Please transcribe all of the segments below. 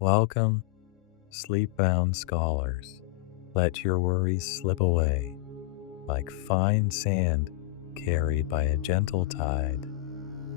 Welcome, sleep-bound scholars. Let your worries slip away like fine sand carried by a gentle tide,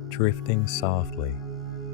drifting softly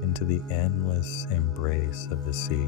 into the endless embrace of the sea.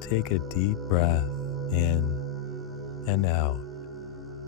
Take a deep breath in and out,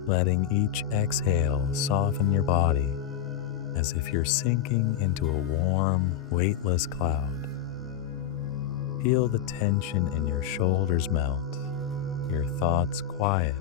letting each exhale soften your body as if you're sinking into a warm, weightless cloud. Feel the tension in your shoulders melt, your thoughts quiet,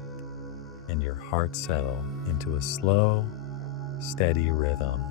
and your heart settle into a slow, steady rhythm.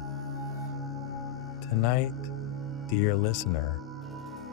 Tonight, dear listener,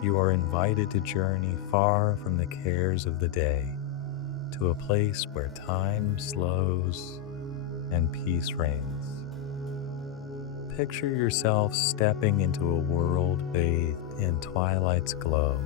you are invited to journey far from the cares of the day to a place where time slows and peace reigns. Picture yourself stepping into a world bathed in twilight's glow,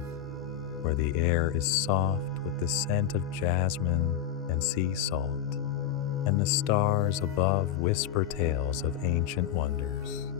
where the air is soft with the scent of jasmine and sea salt, and the stars above whisper tales of ancient wonders.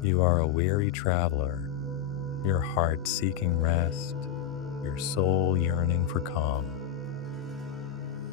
You are a weary traveler, your heart seeking rest, your soul yearning for calm.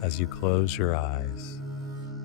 As you close your eyes,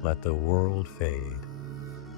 let the world fade,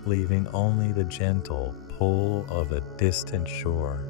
leaving only the gentle pull of a distant shore,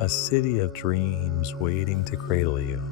a city of dreams waiting to cradle you.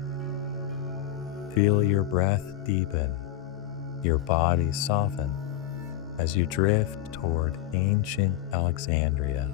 Feel your breath deepen, your body soften as you drift toward ancient Alexandria,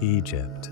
Egypt,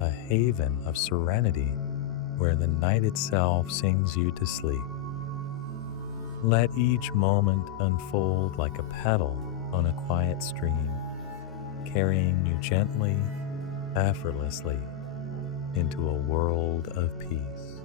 a haven of serenity where the night itself sings you to sleep. Let each moment unfold like a petal on a quiet stream, carrying you gently, effortlessly into a world of peace.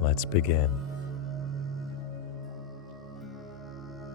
Let's begin.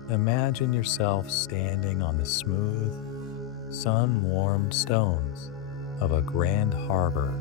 Imagine yourself standing on the smooth, sun-warmed stones of a grand harbor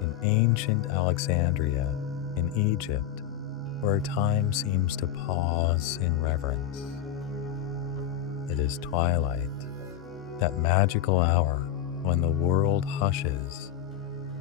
in ancient Alexandria in Egypt, where time seems to pause in reverence. It is twilight, that magical hour when the world hushes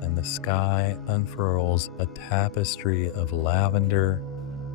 and the sky unfurls a tapestry of lavender,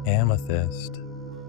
amethyst,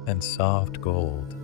and soft gold,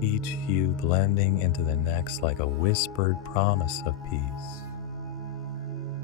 each hue blending into the next like a whispered promise of peace.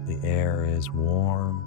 The air is warm,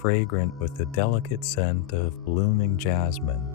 fragrant with the delicate scent of blooming jasmine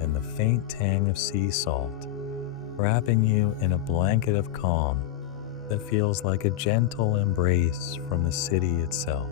and the faint tang of sea salt, wrapping you in a blanket of calm that feels like a gentle embrace from the city itself.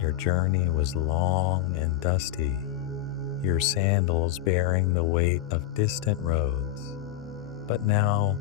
Your journey was long and dusty, your sandals bearing the weight of distant roads, but now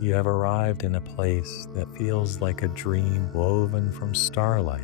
you have arrived in a place that feels like a dream woven from starlight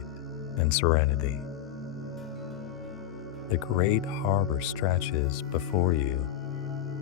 and serenity. The great harbor stretches before you,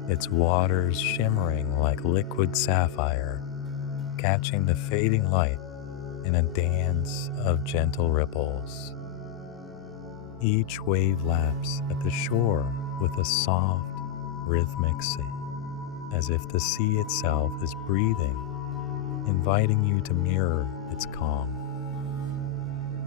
its waters shimmering like liquid sapphire, catching the fading light in a dance of gentle ripples. Each wave laps at the shore with a soft, rhythmic sing, as if the sea itself is breathing, inviting you to mirror its calm.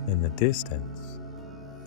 In the distance,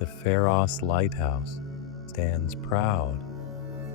the Pharos lighthouse stands proud,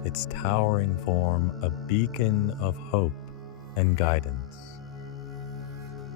its towering form a beacon of hope and guidance.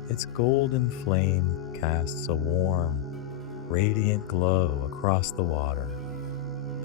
Its golden flame casts a warm, radiant glow across the water,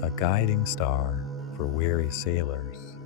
a guiding star for weary sailors,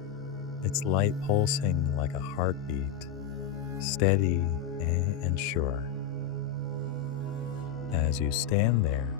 its light pulsing like a heartbeat, steady and sure. As you stand there,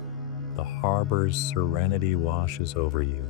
the harbor's serenity washes over you,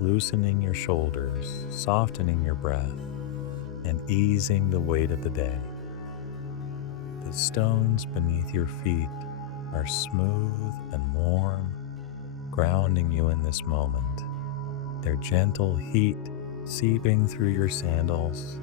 loosening your shoulders, softening your breath, and easing the weight of the day. The stones beneath your feet are smooth and warm, grounding you in this moment, their gentle heat seeping through your sandals,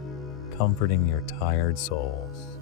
comforting your tired souls.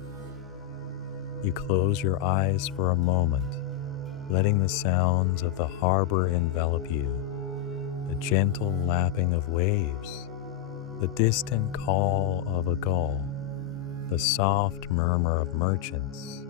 You close your eyes for a moment, letting the sounds of the harbor envelop you, the gentle lapping of waves, the distant call of a gull, the soft murmur of merchants,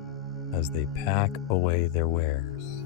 as they pack away their wares.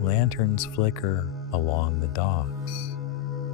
Lanterns flicker along the docks,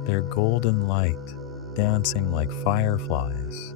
their golden light dancing like fireflies,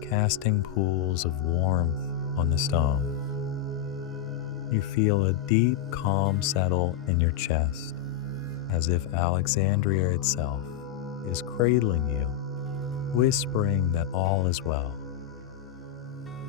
casting pools of warmth on the stone. You feel a deep calm settle in your chest, as if Alexandria itself is cradling you, whispering that all is well.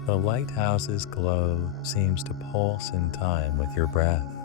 The lighthouse's glow seems to pulse in time with your breath,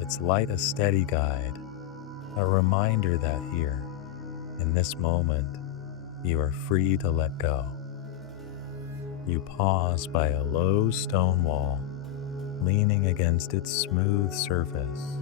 its light a steady guide, a reminder that here, in this moment, you are free to let go. You pause by a low stone wall, leaning against its smooth surface,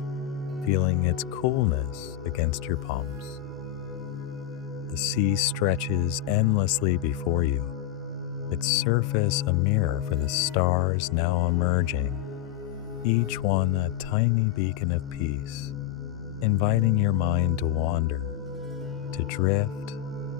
feeling its coolness against your palms. The sea stretches endlessly before you, its surface a mirror for the stars now emerging, each one a tiny beacon of peace, inviting your mind to wander, to drift,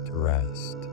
to rest.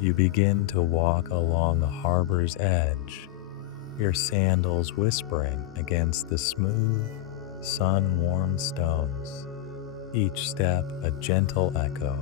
You begin to walk along the harbor's edge, your sandals whispering against the smooth, sun-warmed stones, each step a gentle echo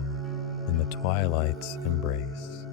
in the twilight's embrace.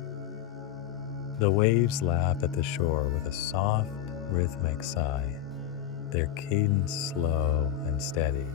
The waves lap at the shore with a soft, rhythmic sigh, their cadence slow and steady,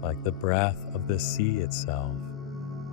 like the breath of the sea itself,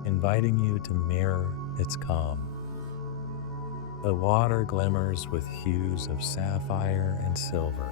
inviting you to mirror its calm. The water glimmers with hues of sapphire and silver,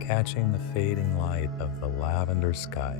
catching the fading light of the lavender sky,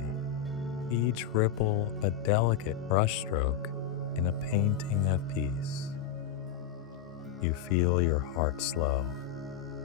each ripple a delicate brushstroke in a painting of peace. You feel your heart slow,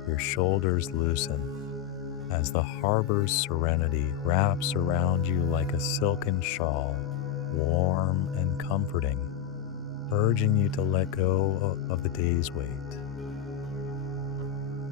your shoulders loosen, as the harbor's serenity wraps around you like a silken shawl, warm and comforting, urging you to let go of the day's weight.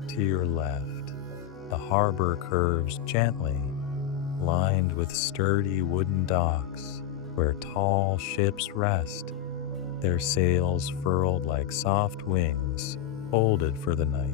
To your left, the harbor curves gently, lined with sturdy wooden docks where tall ships rest, their sails furled like soft wings folded for the night.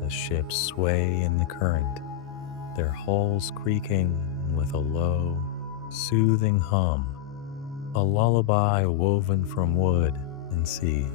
The ships sway in the current, their hulls creaking with a low, soothing hum, a lullaby woven from wood and sea.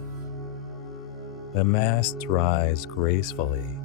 The masts rise gracefully,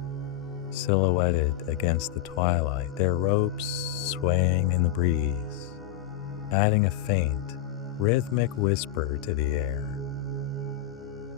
silhouetted against the twilight, their ropes swaying in the breeze, adding a faint, rhythmic whisper to the air.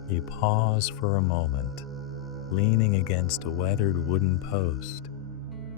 You pause for a moment, leaning against a weathered wooden post,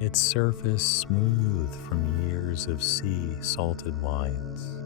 its surface smooth from years of sea-salted wines.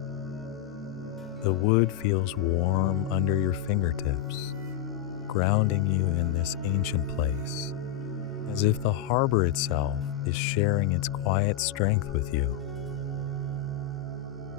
The wood feels warm under your fingertips, grounding you in this ancient place, as if the harbor itself is sharing its quiet strength with you.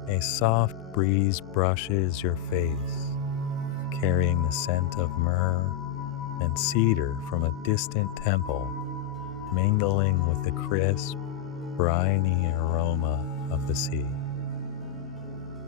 A soft breeze brushes your face, carrying the scent of myrrh and cedar from a distant temple, mingling with the crisp, briny aroma of the sea.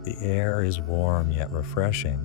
The air is warm yet refreshing,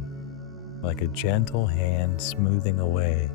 like a gentle hand smoothing away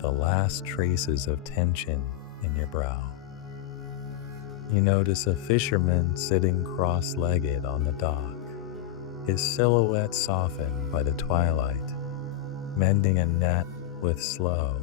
the last traces of tension in your brow. You notice a fisherman sitting cross-legged on the dock, his silhouette softened by the twilight, mending a net with slow,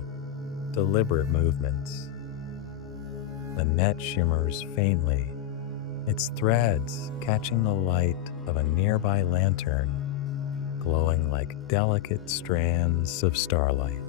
deliberate movements. The net shimmers faintly, its threads catching the light of a nearby lantern, glowing like delicate strands of starlight.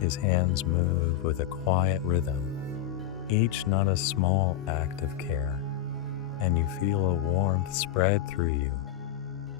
His hands move with a quiet rhythm, each not a small act of care, and you feel a warmth spread through you,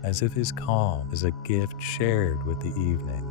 as if his calm is a gift shared with the evening.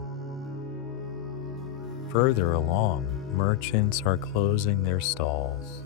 Further along, merchants are closing their stalls,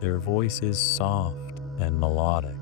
their voices soft and melodic,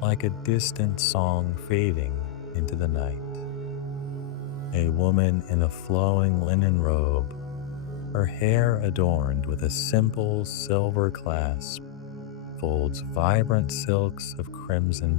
like a distant song fading into the night. A woman in a flowing linen robe, her hair adorned with a simple silver clasp, folds vibrant silks of crimson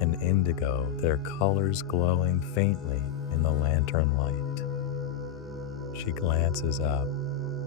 and indigo, their colors glowing faintly in the lantern light. She glances up,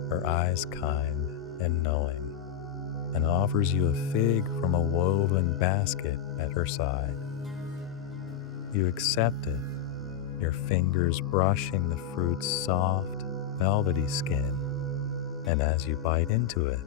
her eyes kind and knowing, and offers you a fig from a woven basket at her side. You accept it, your fingers brushing the fruit's soft, velvety skin, and as you bite into it,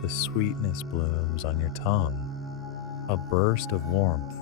the sweetness blooms on your tongue, a burst of warmth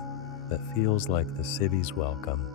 that feels like the city's welcome.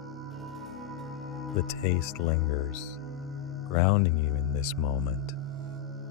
The taste lingers, grounding you in this moment,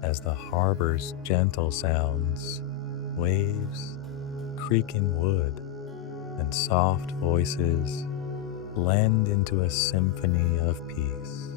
as the harbor's gentle sounds, waves, creaking wood, and soft voices blend into a symphony of peace.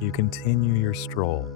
You continue your stroll,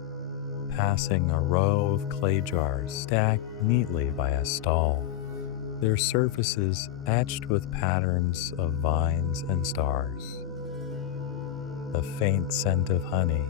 passing a row of clay jars stacked neatly by a stall, their surfaces etched with patterns of vines and stars. A faint scent of honey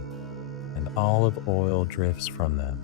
and olive oil drifts from them,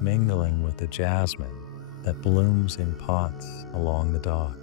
mingling with the jasmine that blooms in pots along the dock.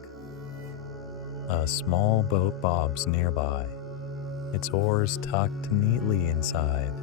A small boat bobs nearby, its oars tucked neatly inside,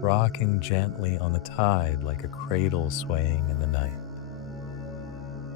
rocking gently on the tide like a cradle swaying in the night.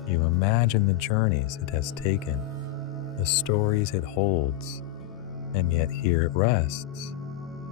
You imagine the journeys it has taken, the stories it holds, and yet here it rests,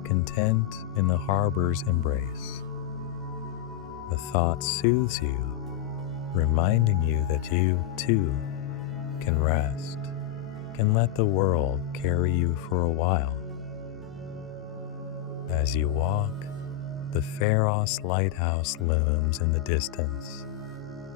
content in the harbor's embrace. The thought soothes you, reminding you that you, too, can rest, can let the world carry you for a while. As you walk, the Pharos lighthouse looms in the distance,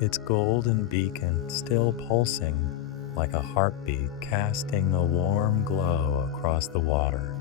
its golden beacon still pulsing like a heartbeat, casting a warm glow across the water.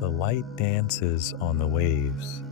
The light dances on the waves,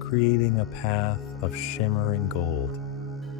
creating a path of shimmering gold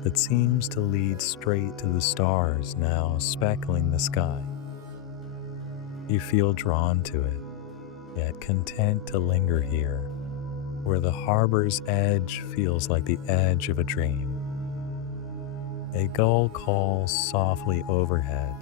that seems to lead straight to the stars now speckling the sky. You feel drawn to it, yet content to linger here, where the harbor's edge feels like the edge of a dream. A gull calls softly overhead,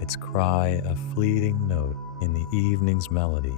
its cry a fleeting note in the evening's melody,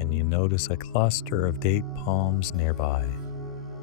and you notice a cluster of date palms nearby,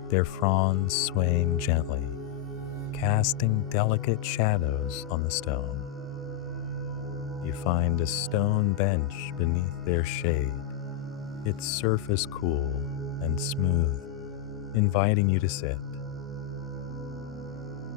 their fronds swaying gently, casting delicate shadows on the stone. You find a stone bench beneath their shade, its surface cool and smooth, inviting you to sit.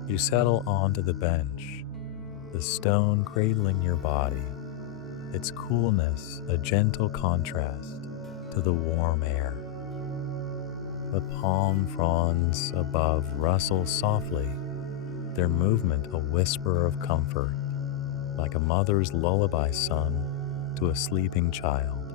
You settle onto the bench, the stone cradling your body, its coolness a gentle contrast to the warm air. The palm fronds above rustle softly, their movement a whisper of comfort, like a mother's lullaby sung to a sleeping child.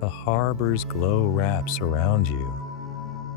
The harbor's glow wraps around you,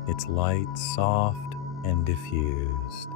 its light soft and diffused,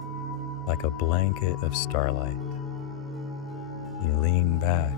like a blanket of starlight. You lean back,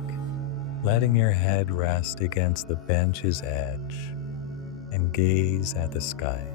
letting your head rest against the bench's edge, and gaze at the sky,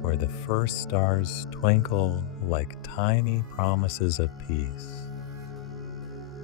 where the first stars twinkle like tiny promises of peace.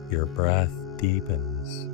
Your breath deepens,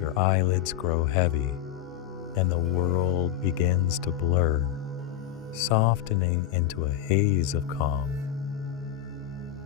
your eyelids grow heavy, and the world begins to blur, softening into a haze of calm.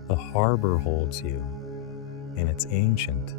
The harbor holds you in its ancient,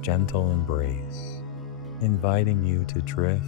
gentle embrace, inviting you to drift,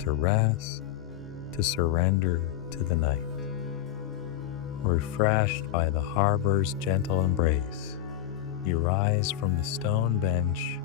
to rest, to surrender to the night. Refreshed by the harbor's gentle embrace, you rise from the stone bench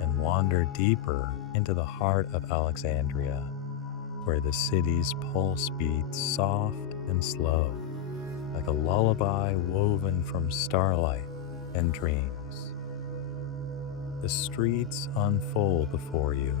and wander deeper into the heart of Alexandria, where the city's pulse beats soft and slow, like a lullaby woven from starlight and dreams. The streets unfold before you,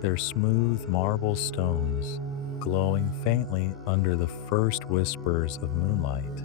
their smooth marble stones glowing faintly under the first whispers of moonlight,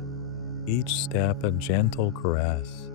each step a gentle caress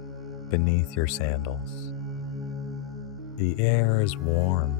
beneath your sandals. The air is warm,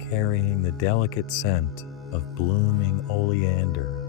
carrying the delicate scent of blooming oleander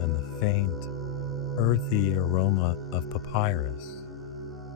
and the faint, earthy aroma of papyrus,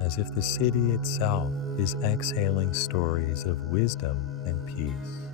as if the city itself is exhaling stories of wisdom and peace.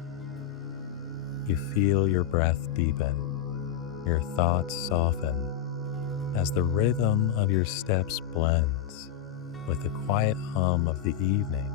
You feel your breath deepen, your thoughts soften, as the rhythm of your steps blends with the quiet hum of the evening,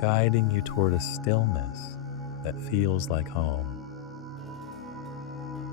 guiding you toward a stillness that feels like home.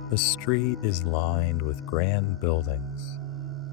The street is lined with grand buildings,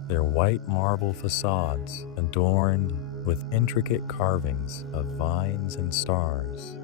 their white marble facades adorned with intricate carvings of vines and stars,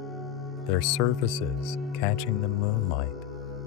their surfaces catching the moonlight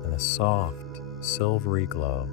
in a soft, silvery glow.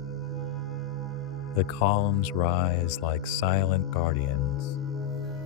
The columns rise like silent guardians,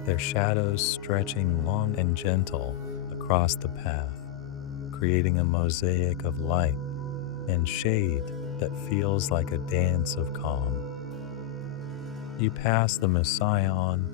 their shadows stretching long and gentle across the path, creating a mosaic of light and shade that feels like a dance of calm. You pass the Museion,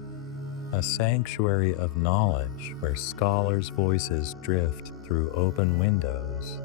a sanctuary of knowledge where scholars' voices drift through open windows,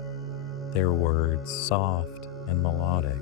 their words soft and melodic,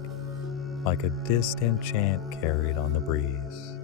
like a distant chant carried on the breeze.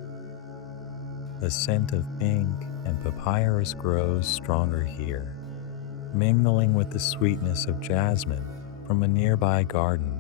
The scent of ink and papyrus grows stronger here, mingling with the sweetness of jasmine from a nearby garden,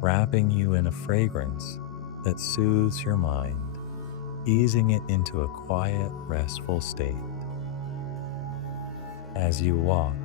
wrapping you in a fragrance that soothes your mind, easing it into a quiet, restful state. As you walk,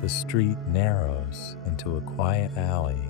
the street narrows into a quiet alley,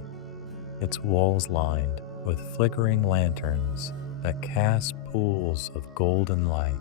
its walls lined with flickering lanterns that cast pools of golden light,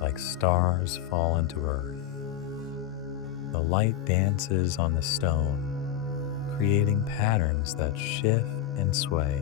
like stars fallen to earth. The light dances on the stone, creating patterns that shift and sway,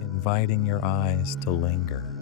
inviting your eyes to linger,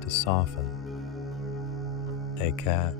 to soften. A cat,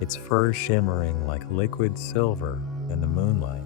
its fur shimmering like liquid silver in the moonlight,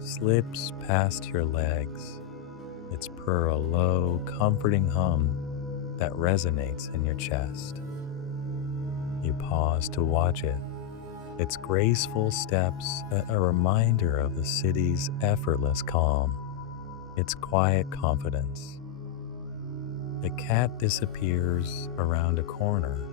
slips past your legs, its purr a low, comforting hum that resonates in your chest. You pause to watch it, its graceful steps a reminder of the city's effortless calm, its quiet confidence. The cat disappears around a corner,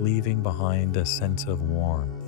leaving behind a sense of warmth,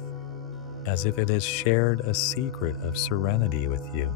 as if it has shared a secret of serenity with you.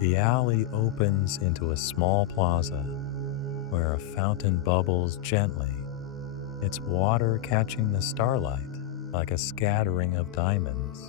The alley opens into a small plaza where a fountain bubbles gently, its water catching the starlight like a scattering of diamonds.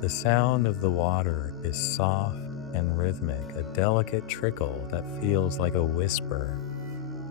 The sound of the water is soft and rhythmic, a delicate trickle that feels like a whisper,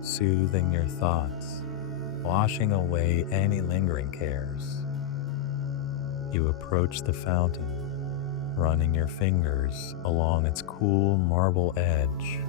soothing your thoughts, washing away any lingering cares. You approach the fountain, running your fingers along its cool marble edge,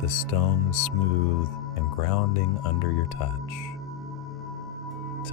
the stone smooth and grounding under your touch.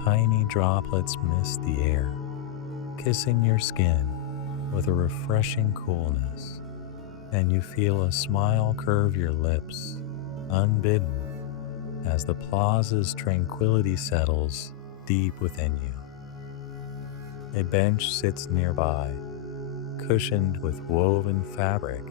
Tiny droplets mist the air, kissing your skin with a refreshing coolness, and you feel a smile curve your lips, unbidden, as the plaza's tranquility settles deep within you. A bench sits nearby, cushioned with woven fabric,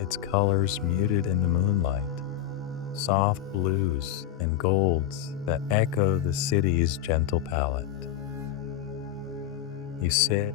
its colors muted in the moonlight, soft blues and golds that echo the city's gentle palette. You sit,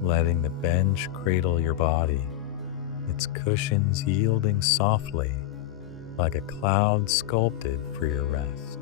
letting the bench cradle your body, its cushions yielding softly like a cloud sculpted for your rest.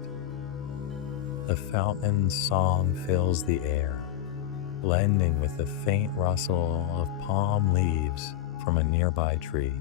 The fountain's song fills the air, blending with the faint rustle of palm leaves from a nearby tree,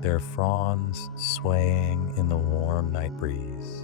their fronds swaying in the warm night breeze.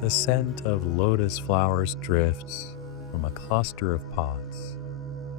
The scent of lotus flowers drifts from a cluster of pots,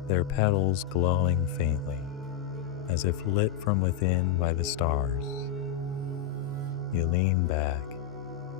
their petals glowing faintly, as if lit from within by the stars. You lean back,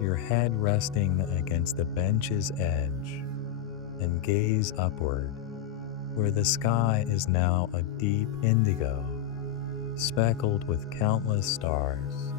your head resting against the bench's edge, and gaze upward, where the sky is now a deep indigo, speckled with countless stars,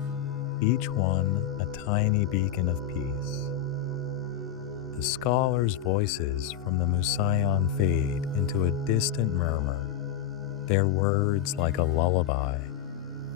each one a tiny beacon of peace. The scholars' voices from the Museion fade into a distant murmur, their words like a lullaby,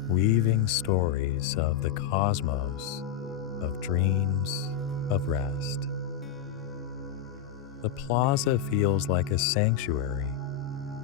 weaving stories of the cosmos, of dreams, of rest. The plaza feels like a sanctuary,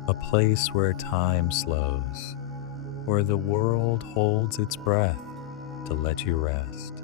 a place where time slows, where the world holds its breath to let you rest.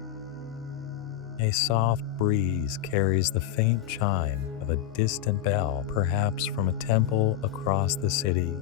A soft breeze carries the faint chime of a distant bell, perhaps from a temple across the city,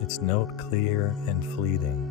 its note clear and fleeting,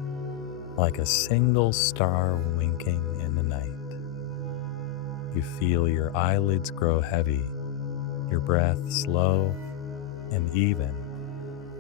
like a single star winking in the night. You feel your eyelids grow heavy, your breath slow and even,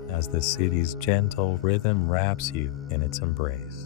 as the city's gentle rhythm wraps you in its embrace.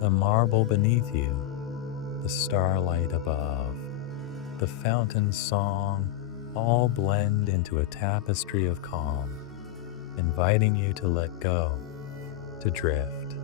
The marble beneath you, the starlight above, the fountain's song all blend into a tapestry of calm, inviting you to let go, to drift.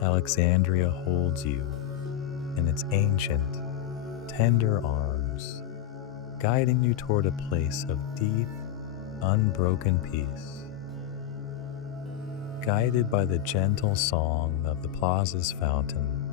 Alexandria holds you in its ancient, tender arms, guiding you toward a place of deep, unbroken peace. Guided by the gentle song of the plaza's fountain,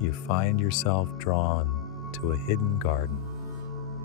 you find yourself drawn to a hidden garden,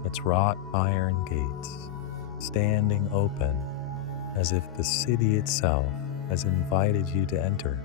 its wrought iron gates standing open as if the city itself has invited you to enter.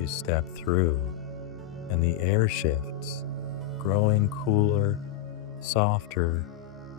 You step through, and the air shifts, growing cooler, softer,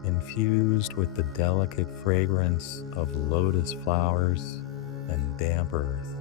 infused with the delicate fragrance of lotus flowers and damp earth,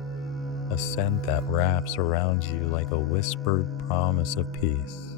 a scent that wraps around you like a whispered promise of peace.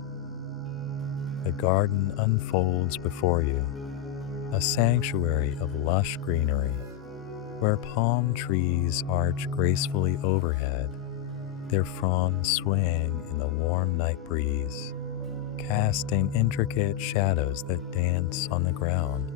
The garden unfolds before you, a sanctuary of lush greenery, where palm trees arch gracefully overhead, their fronds swaying in the warm night breeze, casting intricate shadows that dance on the ground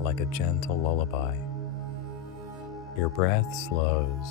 like a gentle lullaby. Your breath slows,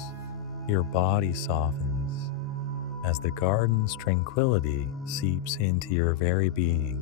your body softens, as the garden's tranquility seeps into your very being,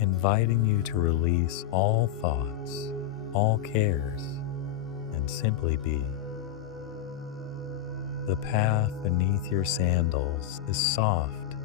inviting you to release all thoughts, all cares, and simply be. The path beneath your sandals is soft,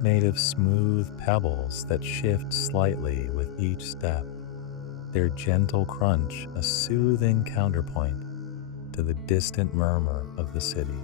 made of smooth pebbles that shift slightly with each step, their gentle crunch a soothing counterpoint to the distant murmur of the city.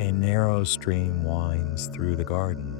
A narrow stream winds through the garden,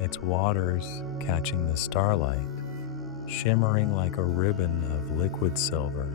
its waters catching the starlight, shimmering like a ribbon of liquid silver.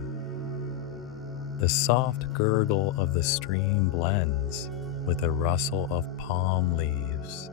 The soft gurgle of the stream blends with the rustle of palm leaves,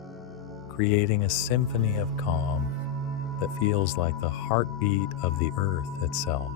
creating a symphony of calm that feels like the heartbeat of the earth itself.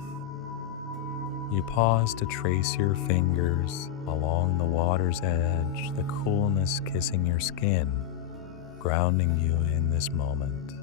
You pause to trace your fingers along the water's edge, the coolness kissing your skin, grounding you in this moment.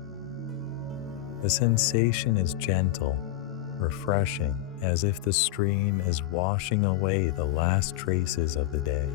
The sensation is gentle, refreshing, as if the stream is washing away the last traces of the day,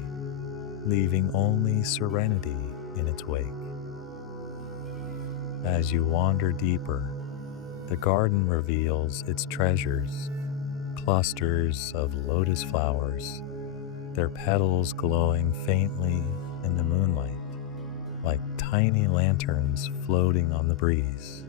leaving only serenity in its wake. As you wander deeper, the garden reveals its treasures, clusters of lotus flowers, their petals glowing faintly in the moonlight, like tiny lanterns floating on the breeze.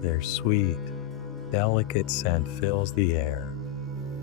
Their sweet, delicate scent fills the air,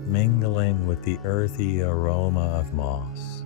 mingling with the earthy aroma of moss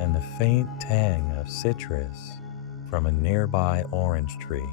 and the faint tang of citrus from a nearby orange tree.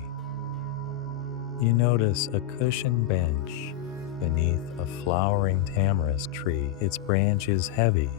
You notice a cushioned bench beneath a flowering tamarisk tree, its branches heavy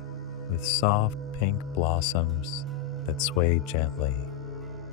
with soft pink blossoms that sway gently,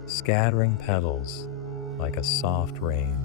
scattering petals like a soft rain.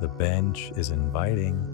The bench is inviting,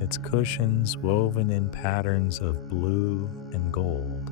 its cushions woven in patterns of blue and gold,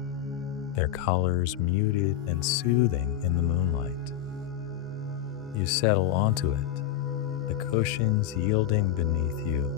their colors muted and soothing in the moonlight. You settle onto it, the cushions yielding beneath you,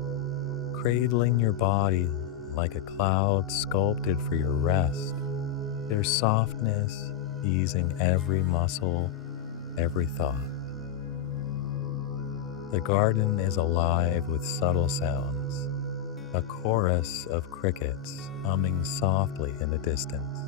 cradling your body like a cloud sculpted for your rest, their softness easing every muscle, every thought. The garden is alive with subtle sounds, a chorus of crickets humming softly in the distance,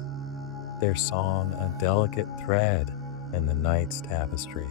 their song a delicate thread in the night's tapestry.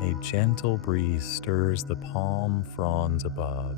A gentle breeze stirs the palm fronds above,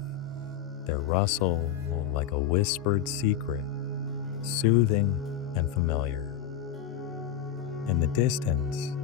their rustle like a whispered secret, soothing and familiar. In the distance,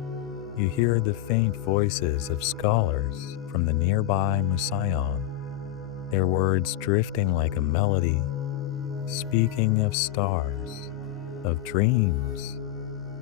you hear the faint voices of scholars from the nearby Museion, their words drifting like a melody, speaking of stars, of dreams,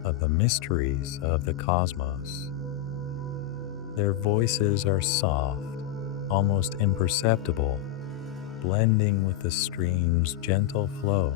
of the mysteries of the cosmos. Their voices are soft, almost imperceptible, blending with the stream's gentle flow,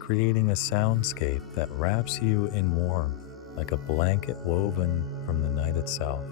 creating a soundscape that wraps you in warmth like a blanket woven from the night itself.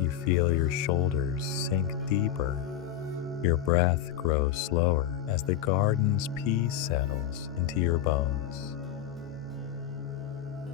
You feel your shoulders sink deeper, your breath grows slower as the garden's peace settles into your bones.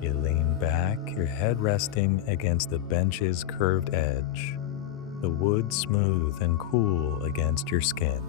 You lean back, your head resting against the bench's curved edge, the wood smooth and cool against your skin.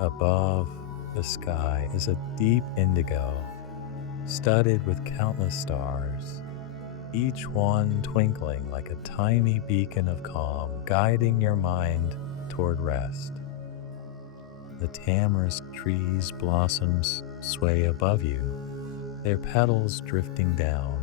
Above, the sky is a deep indigo, studded with countless stars, each one twinkling like a tiny beacon of calm, guiding your mind toward rest. The tamarisk tree's blossoms sway above you, their petals drifting down,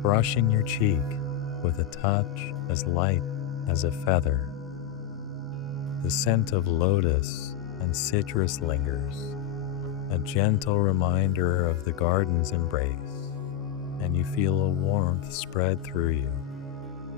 brushing your cheek with a touch as light as a feather. The scent of lotus and citrus lingers, a gentle reminder of the garden's embrace, and you feel a warmth spread through you,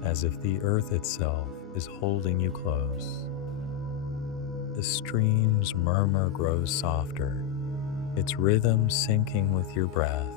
as if the earth itself is holding you close. The stream's murmur grows softer, its rhythm syncing with your breath,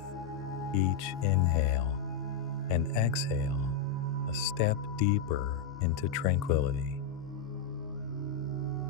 each inhale and exhale a step deeper into tranquility.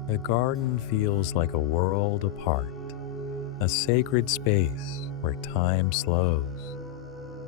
The garden feels like a world apart, a sacred space where time slows,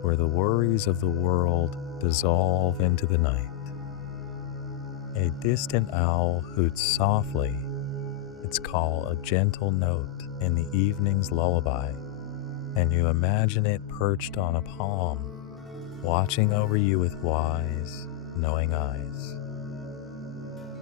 where the worries of the world dissolve into the night. A distant owl hoots softly, its call a gentle note in the evening's lullaby, and you imagine it perched on a palm, watching over you with wise, knowing eyes.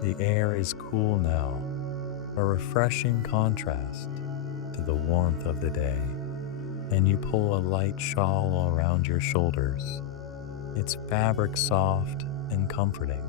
The air is cool now, a refreshing contrast to the warmth of the day, and you pull a light shawl around your shoulders, its fabric soft and comforting,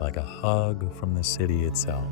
like a hug from the city itself.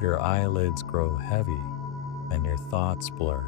Your eyelids grow heavy and your thoughts blur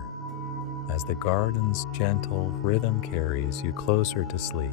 as the garden's gentle rhythm carries you closer to sleep.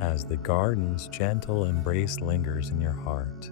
As the garden's gentle embrace lingers in your heart,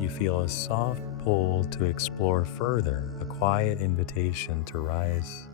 you feel a soft pull to explore further, a quiet invitation to rise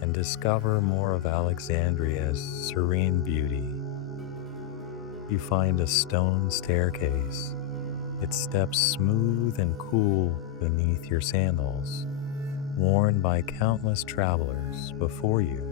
and discover more of Alexandria's serene beauty. You find a stone staircase, its steps smooth and cool beneath your sandals, worn by countless travelers before you,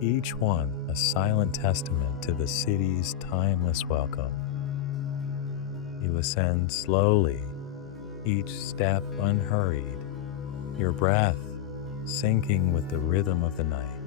each one a silent testament to the city's timeless welcome. You ascend slowly, each step unhurried, your breath syncing with the rhythm of the night.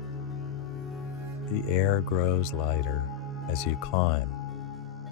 The air grows lighter as you climb,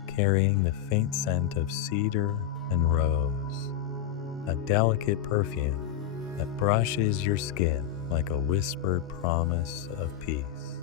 carrying the faint scent of cedar and rose, a delicate perfume that brushes your skin like a whispered promise of peace.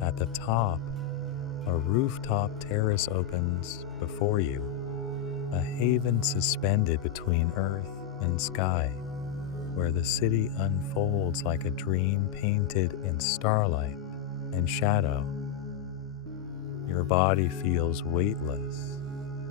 At the top, a rooftop terrace opens before you, a haven suspended between earth and sky, where the city unfolds like a dream painted in starlight and shadow. Your body feels weightless,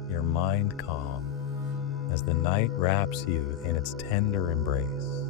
your mind calm, as the night wraps you in its tender embrace,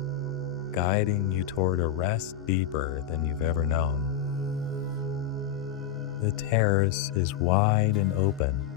guiding you toward a rest deeper than you've ever known. The terrace is wide and open,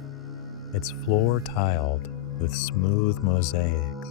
its floor tiled with smooth mosaics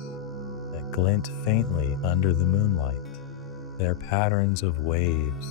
that glint faintly under the moonlight, their patterns of waves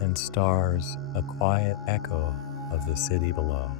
and stars a quiet echo of the city below.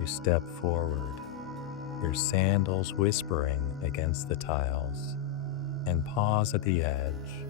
You step forward, your sandals whispering against the tiles, and pause at the edge,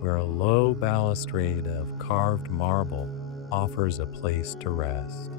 where a low balustrade of carved marble offers a place to rest.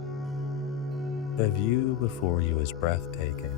The view before you is breathtaking.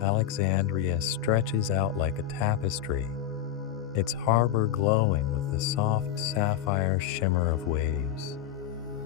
Alexandria stretches out like a tapestry, its harbor glowing with the soft sapphire shimmer of waves,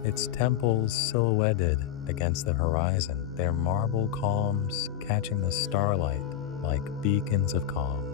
its temples silhouetted against the horizon, their marble columns catching the starlight like beacons of calm.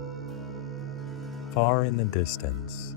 Far in the distance,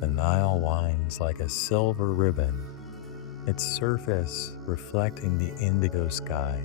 the Nile winds like a silver ribbon, its surface reflecting the indigo sky,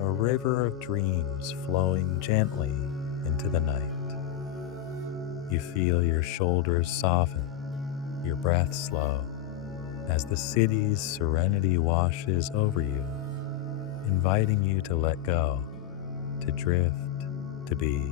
a river of dreams flowing gently into the night. You feel your shoulders soften, your breath slow, as the city's serenity washes over you, inviting you to let go, to drift, to be.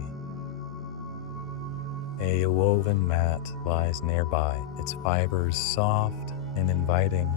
A woven mat lies nearby, its fibers soft and inviting,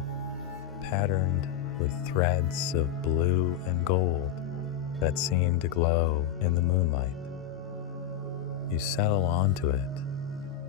patterned with threads of blue and gold that seem to glow in the moonlight. You settle onto it,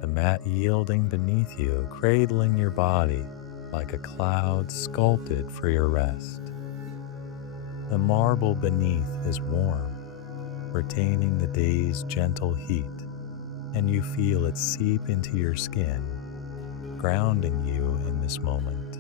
the mat yielding beneath you, cradling your body like a cloud sculpted for your rest. The marble beneath is warm, retaining the day's gentle heat, and you feel it seep into your skin, grounding you in this moment.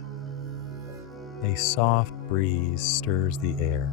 A soft breeze stirs the air,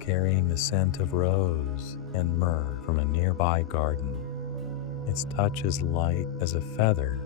carrying the scent of rose and myrrh from a nearby garden. Its touch is light as a feather,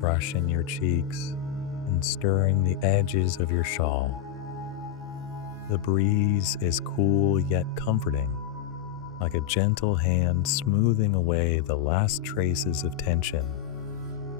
brushing your cheeks and stirring the edges of your shawl. The breeze is cool yet comforting, like a gentle hand smoothing away the last traces of tension,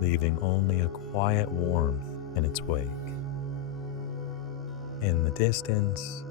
leaving only a quiet warmth in its wake. In the distance,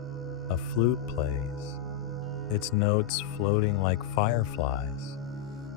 a flute plays, its notes floating like fireflies,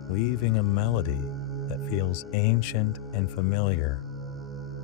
weaving a melody that feels ancient and familiar,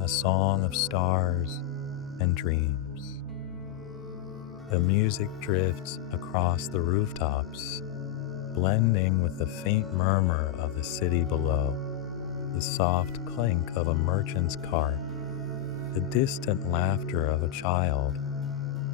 a song of stars and dreams. The music drifts across the rooftops, blending with the faint murmur of the city below, the soft clink of a merchant's cart, the distant laughter of a child,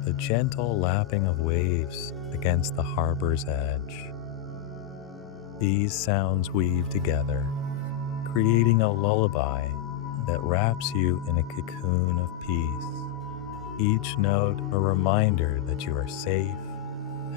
the gentle lapping of waves against the harbor's edge. These sounds weave together, creating a lullaby that wraps you in a cocoon of peace, each note a reminder that you are safe,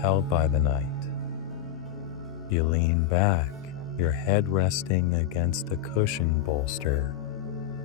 held by the night. You lean back, your head resting against a cushion bolster,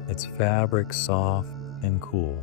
its fabric soft and cool,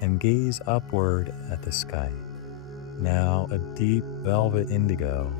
and gaze upward at the sky, now a deep velvet indigo,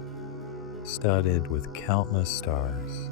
studded with countless stars.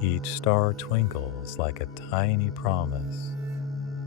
Each star twinkles like a tiny promise,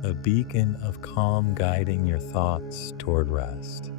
a beacon of calm guiding your thoughts toward rest.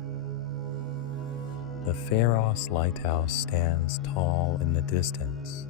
The Pharos lighthouse stands tall in the distance,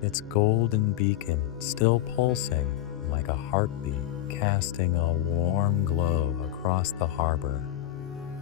its golden beacon still pulsing like a heartbeat, casting a warm glow across the harbor,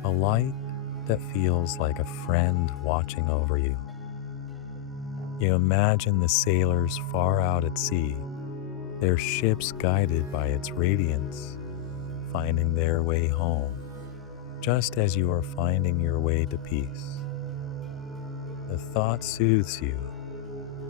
a light that feels like a friend watching over you. You imagine the sailors far out at sea, their ships guided by its radiance, finding their way home, just as you are finding your way to peace. The thought soothes you,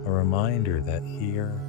a reminder that here,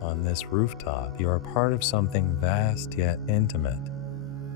on this rooftop, you are part of something vast yet intimate,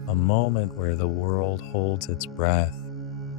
a moment where the world holds its breath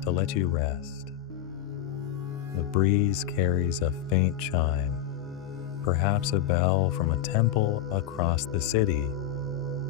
to let you rest. The breeze carries a faint chime, perhaps a bell from a temple across the city,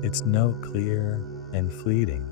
its note clear and fleeting,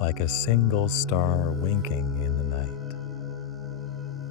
like a single star winking in the night.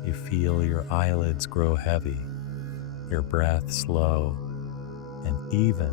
You feel your eyelids grow heavy, your breath slow, and even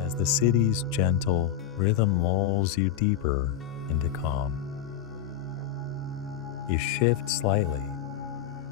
as the city's gentle rhythm lulls you deeper into calm. You shift slightly,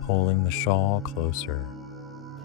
pulling the shawl closer,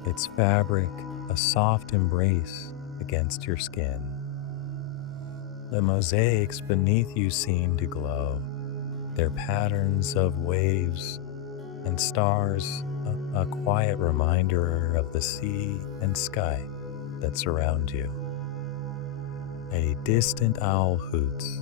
its fabric a soft embrace against your skin. The mosaics beneath you seem to glow, their patterns of waves and stars a quiet reminder of the sea and sky that surround you. A distant owl hoots,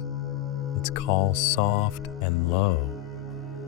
its call soft and low,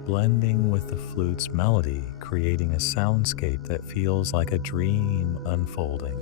blending with the flute's melody, creating a soundscape that feels like a dream unfolding.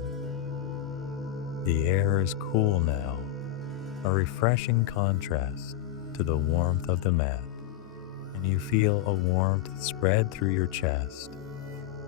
The air is cool now, a refreshing contrast to the warmth of the mat, and you feel a warmth spread through your chest,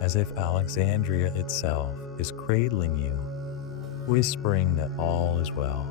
as if Alexandria itself is cradling you, whispering that all is well.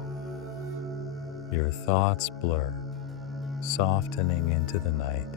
Your thoughts blur, softening into the night,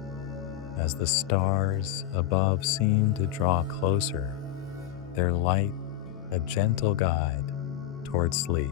as the stars above seem to draw closer, their light a gentle guide toward sleep.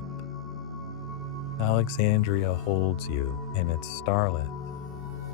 Alexandria holds you in its starlit,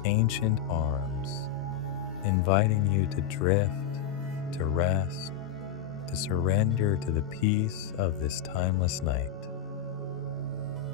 ancient arms, inviting you to drift, to rest, to surrender to the peace of this timeless night.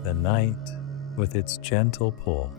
The night, with its gentle pull,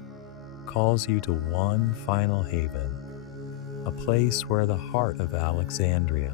calls you to one final haven, a place where the heart of Alexandria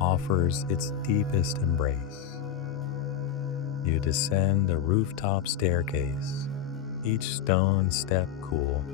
offers its deepest embrace. You descend a rooftop staircase, each stone step cool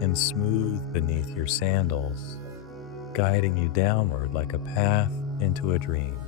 and smooth beneath your sandals, guiding you downward like a path into a dream.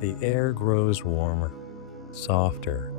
The air grows warmer, softer,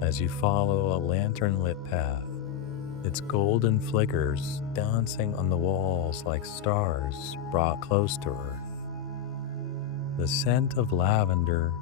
as you follow a lantern-lit path, its golden flickers dancing on the walls like stars brought close to earth. The scent of lavender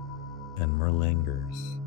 and myrrh lingers,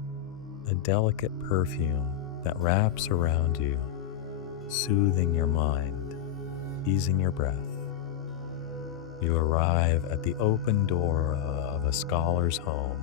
a delicate perfume that wraps around you, soothing your mind, easing your breath. You arrive at the open door of a scholar's home,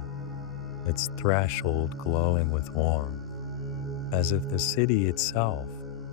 its threshold glowing with warmth, as if the city itself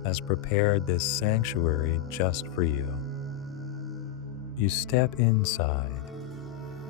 has prepared this sanctuary just for you. You step inside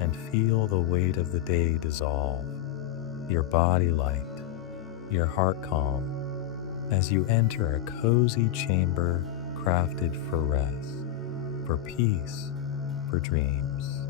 and feel the weight of the day dissolve, your body light, your heart calm, as you enter a cozy chamber crafted for rest, for peace, for dreams.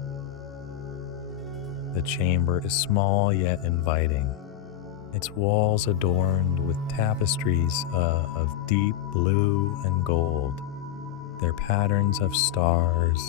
The chamber is small yet inviting, its walls adorned with tapestries of deep blue and gold, their patterns of stars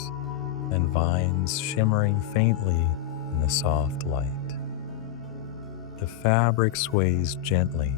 and vines shimmering faintly in the soft light. The fabric sways gently,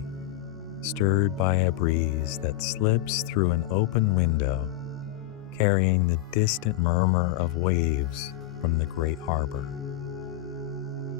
stirred by a breeze that slips through an open window, carrying the distant murmur of waves from the great harbor.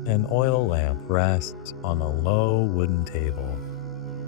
An oil lamp rests on a low wooden table,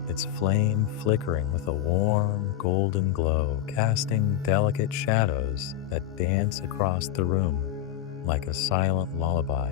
its flame flickering with a warm golden glow, casting delicate shadows that dance across the room like a silent lullaby.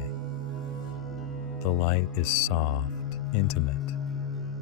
The light is soft, intimate,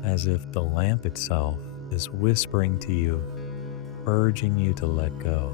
as if the lamp itself is whispering to you, urging you to let go,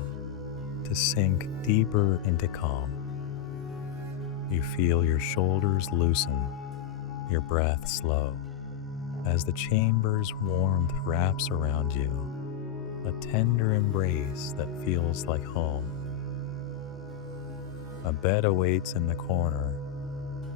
to sink deeper into calm. You feel your shoulders loosen, your breath slow, as the chamber's warmth wraps around you, a tender embrace that feels like home. A bed awaits in the corner,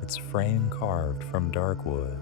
its frame carved from dark wood,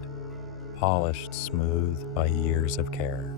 polished smooth by years of care.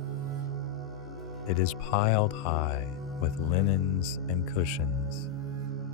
It is piled high with linens and cushions,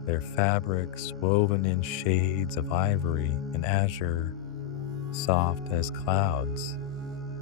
their fabrics woven in shades of ivory and azure, soft as clouds,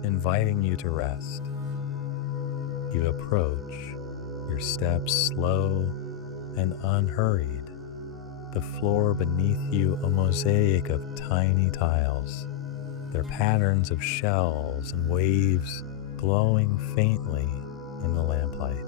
inviting you to rest. You approach, your steps slow and unhurried, the floor beneath you a mosaic of tiny tiles, their patterns of shells and waves glowing faintly in the lamplight.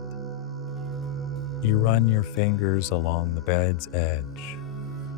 You run your fingers along the bed's edge,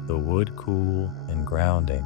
the wood cool and grounding,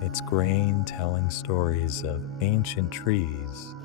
its grain telling stories of ancient trees,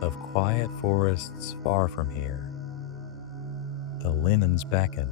of quiet forests far from here. The linens beckon,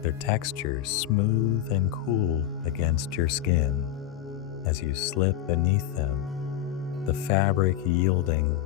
their textures smooth and cool against your skin as you slip beneath them, the fabric yielding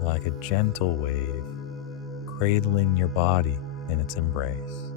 like a gentle wave, cradling your body in its embrace.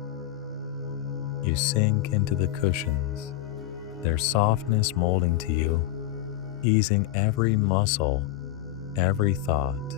You sink into the cushions, their softness molding to you, easing every muscle, every thought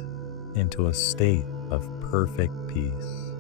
into a state of perfect peace.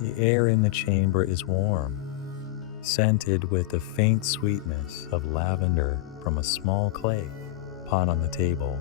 The air in the chamber is warm, scented with the faint sweetness of lavender from a small clay pot on the table,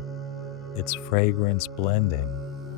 its fragrance blending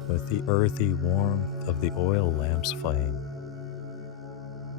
with the earthy warmth of the oil lamp's flame.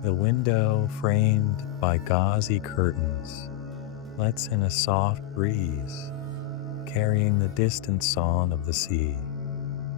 The window, framed by gauzy curtains, lets in a soft breeze, carrying the distant song of the sea,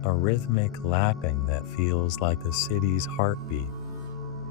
a rhythmic lapping that feels like the city's heartbeat,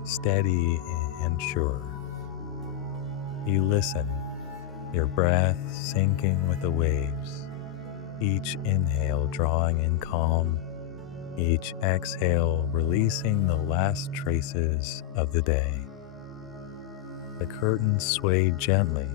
steady and sure. You listen, your breath sinking with the waves, each inhale drawing in calm, each exhale releasing the last traces of the day. The curtains sway gently,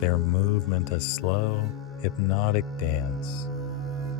their movement a slow, hypnotic dance,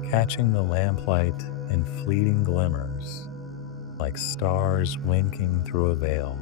catching the lamplight in fleeting glimmers, like stars winking through a veil.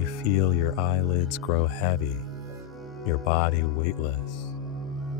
You feel your eyelids grow heavy, your body weightless,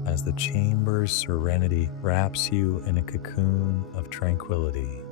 as the chamber's serenity wraps you in a cocoon of tranquility.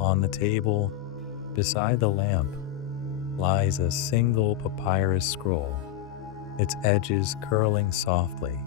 On the table, beside the lamp, lies a single papyrus scroll, its edges curling softly,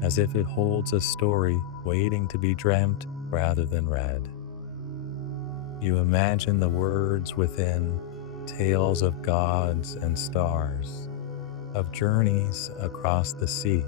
as if it holds a story waiting to be dreamt rather than read. You imagine the words within, tales of gods and stars, of journeys across the sea,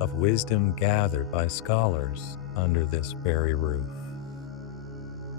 of wisdom gathered by scholars under this very roof.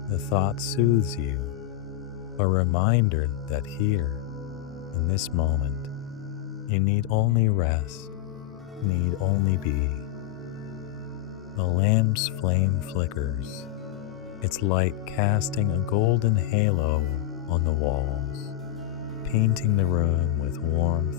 The thought soothes you, a reminder that here, in this moment, you need only rest, need only be. The lamp's flame flickers, its light casting a golden halo on the walls, painting the room with warmth,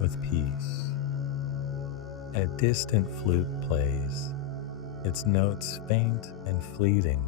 with peace. A distant flute plays, its notes faint and fleeting,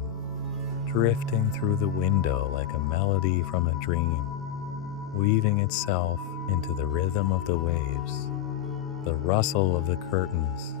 drifting through the window like a melody from a dream, weaving itself into the rhythm of the waves, the rustle of the curtains,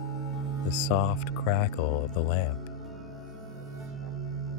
the soft crackle of the lamp.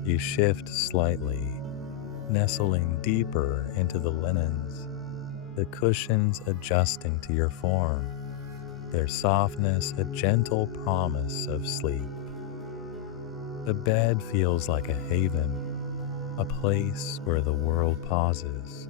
You shift slightly, nestling deeper into the linens, the cushions adjusting to your form, their softness a gentle promise of sleep. The bed feels like a haven, a place where the world pauses,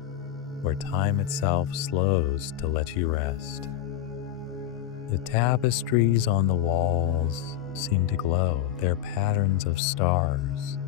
where time itself slows to let you rest. The tapestries on the walls seem to glow, their patterns of stars,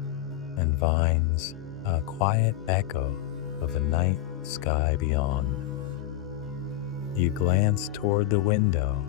and vines a quiet echo of the night sky beyond. You glance toward the window,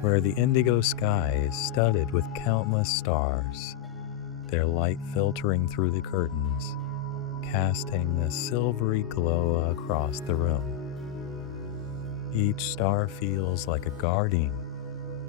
where the indigo sky is studded with countless stars, their light filtering through the curtains, casting a silvery glow across the room. Each star feels like a guardian,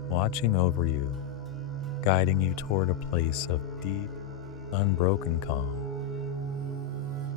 watching over you, guiding you toward a place of deep, unbroken calm.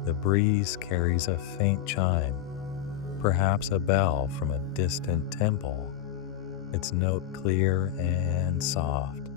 The breeze carries a faint chime, perhaps a bell from a distant temple, its note clear and soft,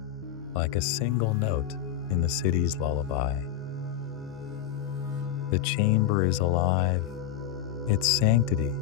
like a single note in the city's lullaby. The chamber is alive, its sanctity,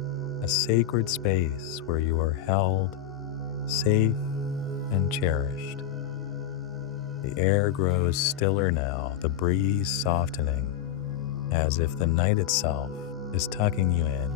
a sacred space where you are held, safe, and cherished. The air grows stiller now, the breeze softening, as if the night itself is tucking you in.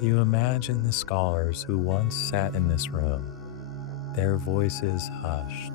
You imagine the scholars who once sat in this room, their voices hushed,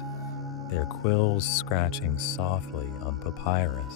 their quills scratching softly on papyrus,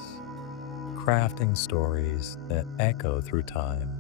crafting stories that echo through time.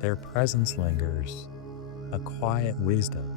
Their presence lingers, a quiet wisdom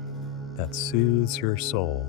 that soothes your soul,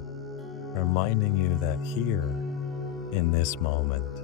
reminding you that here, in this moment,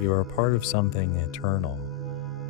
you are part of something eternal,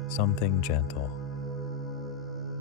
something gentle.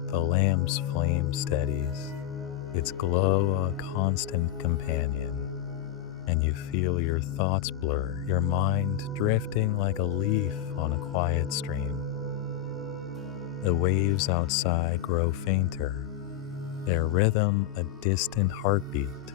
The lamp's flame steadies, its glow a constant companion, and you feel your thoughts blur, your mind drifting like a leaf on a quiet stream. The waves outside grow fainter, their rhythm a distant heartbeat,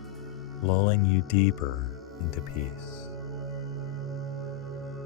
lulling you deeper into peace.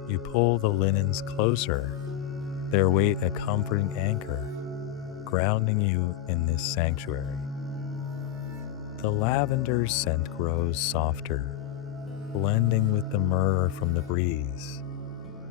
You pull the linens closer, their weight a comforting anchor, grounding you in this sanctuary. The lavender scent grows softer, blending with the myrrh from the breeze,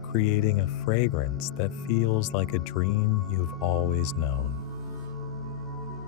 creating a fragrance that feels like a dream you've always known.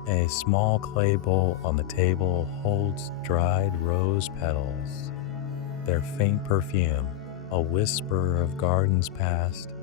A small clay bowl on the table holds dried rose petals, their faint perfume, a whisper of gardens past,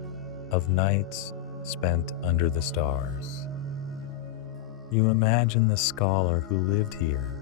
of nights spent under the stars. You imagine the scholar who lived here,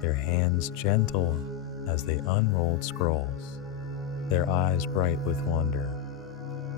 their hands gentle as they unrolled scrolls, their eyes bright with wonder,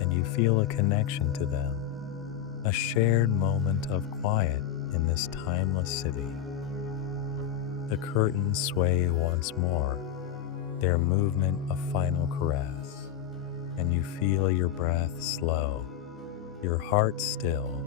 and you feel a connection to them, a shared moment of quiet in this timeless city. The curtains sway once more, their movement a final caress, and you feel your breath slow, your heart still,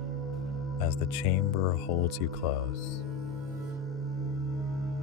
as the chamber holds you close.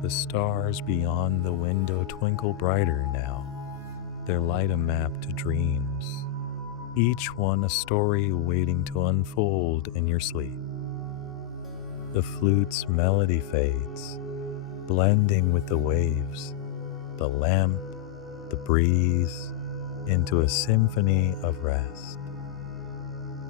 The stars beyond the window twinkle brighter now, their light a map to dreams, each one a story waiting to unfold in your sleep. The flute's melody fades, blending with the waves, the lamp, the breeze, into a symphony of rest.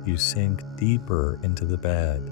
You sink deeper into the bed,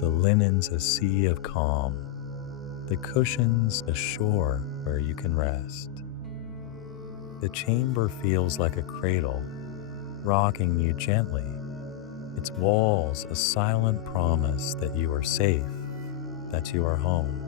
the linens a sea of calm, the cushions a shore where you can rest. The chamber feels like a cradle, rocking you gently, its walls a silent promise that you are safe, that you are home.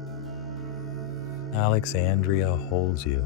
Alexandria holds you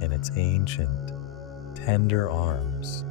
in its ancient, tender arms,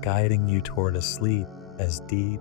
guiding you toward a sleep as deep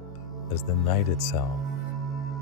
as the night itself,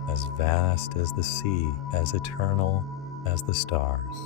as vast as the sea, as eternal as the stars.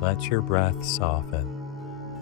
Let your breath soften,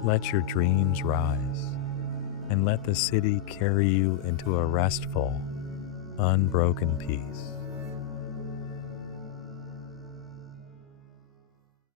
let your dreams rise, and let the city carry you into a restful, unbroken peace.